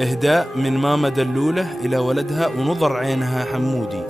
إهداء من ماما دلولة إلى ولدها ونظر عينها حمودي.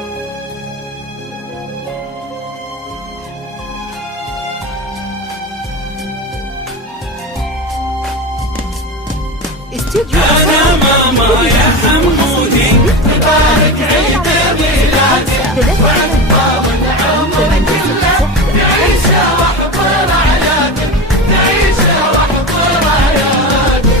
أنا ماما يا حمودي مبارك عيد ميلادك وعقبال العمر كله نعيشه واحضر أعيادك نعيشه واحضر أعيادك.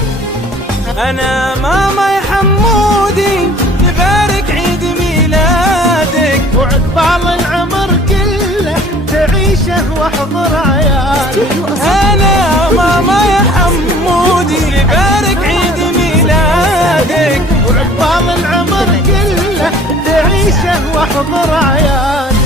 أنا ماما يا حمودي مبارك عيد ميلادك وعقبال العمر كله تعيشه واحضر أعيادك. أنا ماما يا حمودي مبارك عيد ميلادك وعقبال العمر كله تعيشه واحضر أعيادك.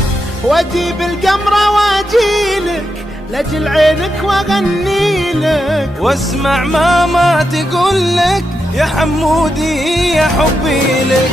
واجيب القمرة واجيلك لاجل عينك واغنيلك واسمع ماما تقول لك يا حمودي يا حبي لك.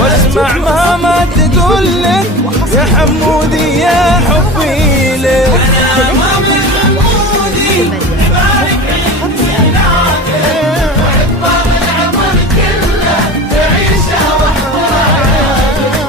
واسمع ماما تقول لك يا حمودي يا حبي لك. أنا ماما حمودي مبارك عيد ميلادك وعقبال العمر كله تعيشه واحضر أعيادك.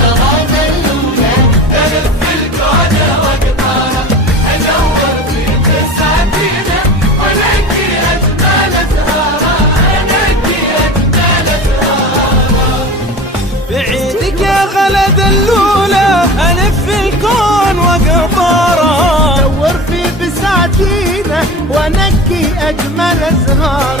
وانقي اجمل ازهار.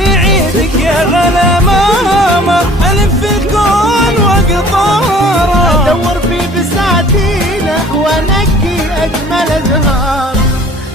يعيدك يا غلا ماما الف الكون وقطاره ادور في بساتينه وانقي اجمل ازهار.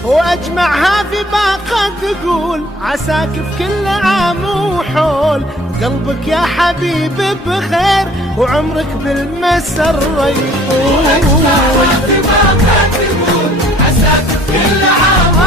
واجمعها في باقة تقول عساك في كل عام وحول. قلبك يا حبيبي بخير وعمرك بالمسرة يطول. واجمعها في باقة تقول عساك في كل عام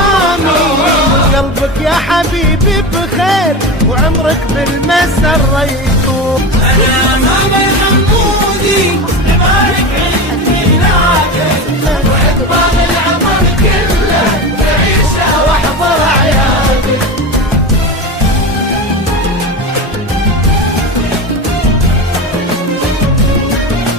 وحول. قلبك يا حبيبي بخير وعمرك بالمسرة يطول. أنا ماما حمودي مبارك عيد ميلادك وعقبال العمر كله تعيشه واحضر أعيادك.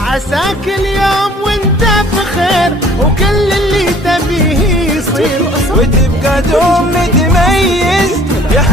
عساك اليوم وانت بخير وكل اللي تبيه يصير. وتبقى دوم متميز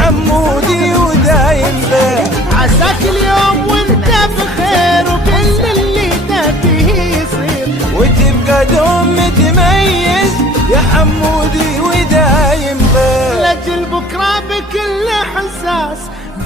حمودي ودايم به. عساك اليوم وانت بخير وكل اللي تبيه يصير، وتبقى دوم متميز يا حمودي ودايم به. لجل بكرة بكل حساس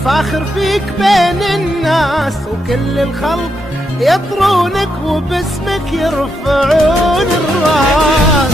فاخر فيك بين الناس، وكل الخلق يطرونك وباسمك يرفعون الراس.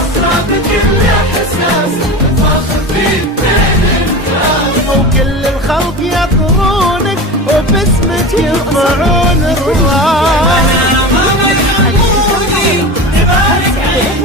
بكل احساس فاخر فيك بين الناس، وكل الخلق يطرونك وباسمك يرفعون الراس. ماما يا حمودي تبارك عليك